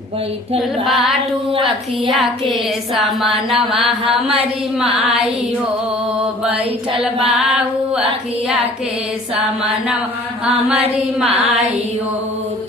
बैठल बाटू अखिया के समानवा हमारी माई हो। बैठल बाहू अखिया के समानवा हमारी माई हो।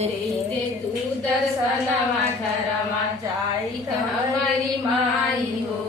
दे तू दर्शनवा घरवा जाई हमारी माई हो।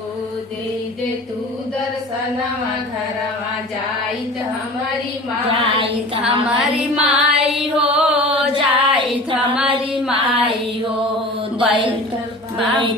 दे तू दर्शनवा घरवा जाई हमारी माई। जाइत हमारी माई हो, जाइत हमारी माई हो।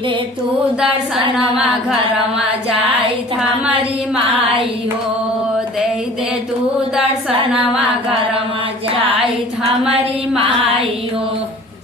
दे तू दर्शनवा घरवा जाइत हमारी माई हो। दे तू दर्शनवा घरवा जाइत हमारी माई हो।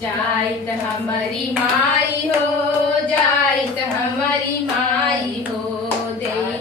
जाइत हमारी माई हो, जाइत हमारी माई हो।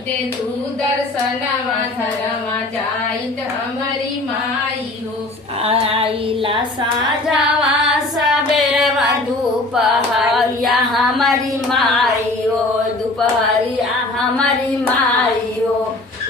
दे तू दर्शनवा घरवा जाइत हमारी माई हो। आइला साजवा सबेरवा दोपहरिया हमारी माई हो। दोपहरिया हमारी माई हो।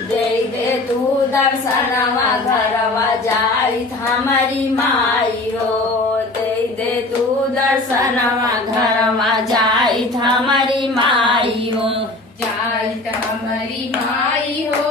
दे तू दर्शनवा घरवा जाइत हमारी माई हो। दे तू दर्शनवा घरवा जाइत हमारी माई हो। जाइत हमारी माई हो,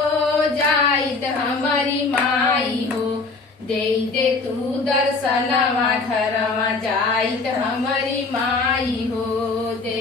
जाइत हमारी माई हो। दे तू दर्शनवा घरवा जाइत हमारी माई हो। दे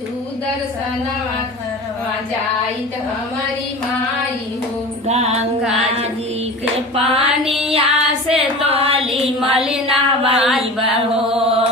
तू दर्शनवा घरवा जाइत हमारी माई हो। गंगा जी के पानिया से तोली मलिना बाई बहो,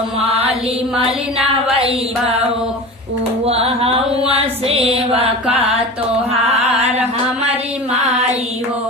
माली मलिना बाई बहो। वहाँ सेवा का तोहार हमारी माई हो।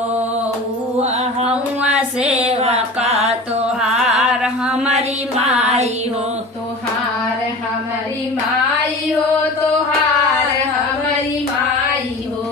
वहाँ सेवा का तोहार हमारी माई हो। तोहार हमारी माई हो, तोहार हमारी माई हो।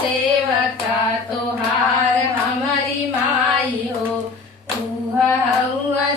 सेवा का तोहार हमारी माई हो।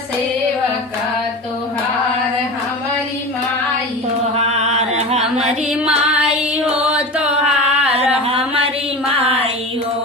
सेवा का तोहार हमारी माई। तोहार हमारी माई हो, तोहार हमारी माई हो।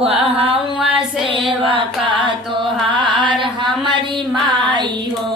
वहाँ सेवा का तोहार हमारी माई हो।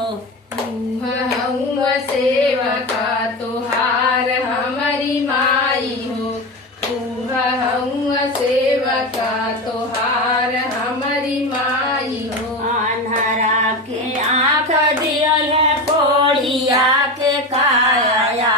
सेवा का तोहार हमारी माई हो। सेवा का तोहार हमारी माई हो। अन्हरा के आँख दियल है कोड़िया के काया।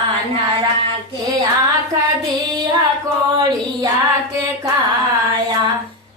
अन्हरा के आँख दिया कोड़िया के काया।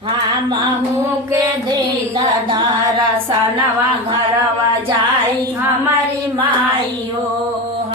हमहू के दे दर्शनवा घरवा जाई हमारी माई हो।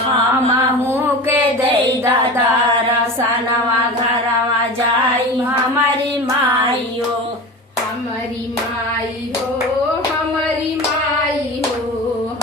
हमहू के दे दर्शनवा घरवा जाई हमारी माई हो। हमारी माई हो, हमारी माई हो।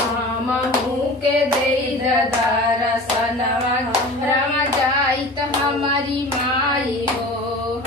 हमहू के दे दर्शनवा घरवा जाइत हमारी माई हो।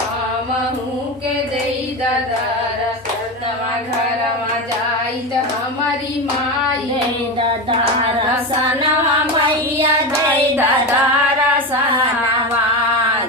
हमहू के दे दर्शनवा घरवा जाइत हमारी माई। दर्शनवा मैया दे दर्शनवा।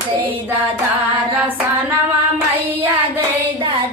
दे दर्शनवा मैया दे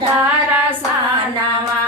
दर्शनवा।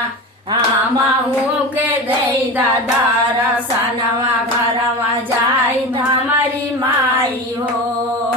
हमहू के दे दर्शनवा घरवा जाइत हमारी माई हो।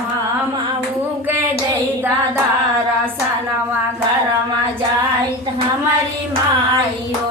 हमहू के दे दर्शनवा घरवा जाइत हमारी माई हो।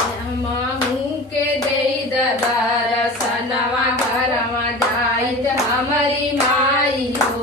हमहू के दे दर्शनवा घरवा जाइत हमारी माई हो।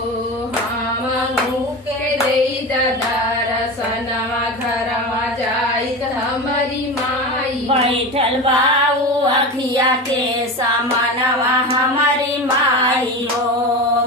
हमहू के दे दर्शनवा घरवा जाइत हमारी माई। बैठल बाऊ अखिया के समानवा हमारी माई हो।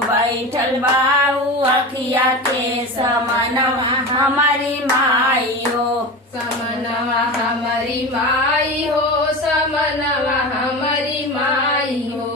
बैठल बाऊ अखिया के समानवा हमारी माई हो। समनवा हमारी माई हो, समनवा हमारी माई हो।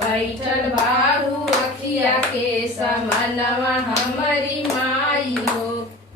बैठल बाहू अखिया के समनवा हमारी माई हो।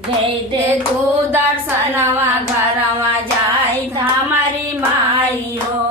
दे तू दर्शनवा घरवा जाइत हमारी माई हो।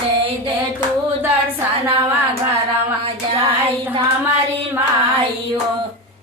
दे तू दर्शनवा घरवा जाइत हमारी माई हो।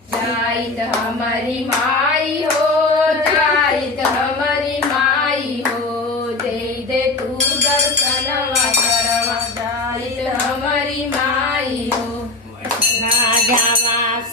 जाइत हमारी माई हो, जाइत हमारी माई हो। दे तू दर्शन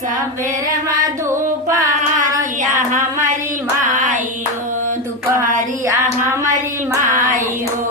सबेरे में दोपहरिया हमारी माई हो, दोपहरिया हमारी माई हो,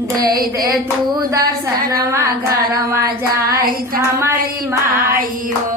दे तू दर्शनवा घरवा जाई हमारी माई हो,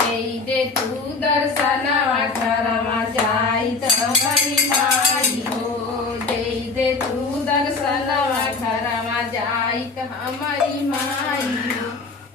दे तू दर्शनवा घरवा जाई हमारी माई हो, दे तू दर्शनवा घरवा जाई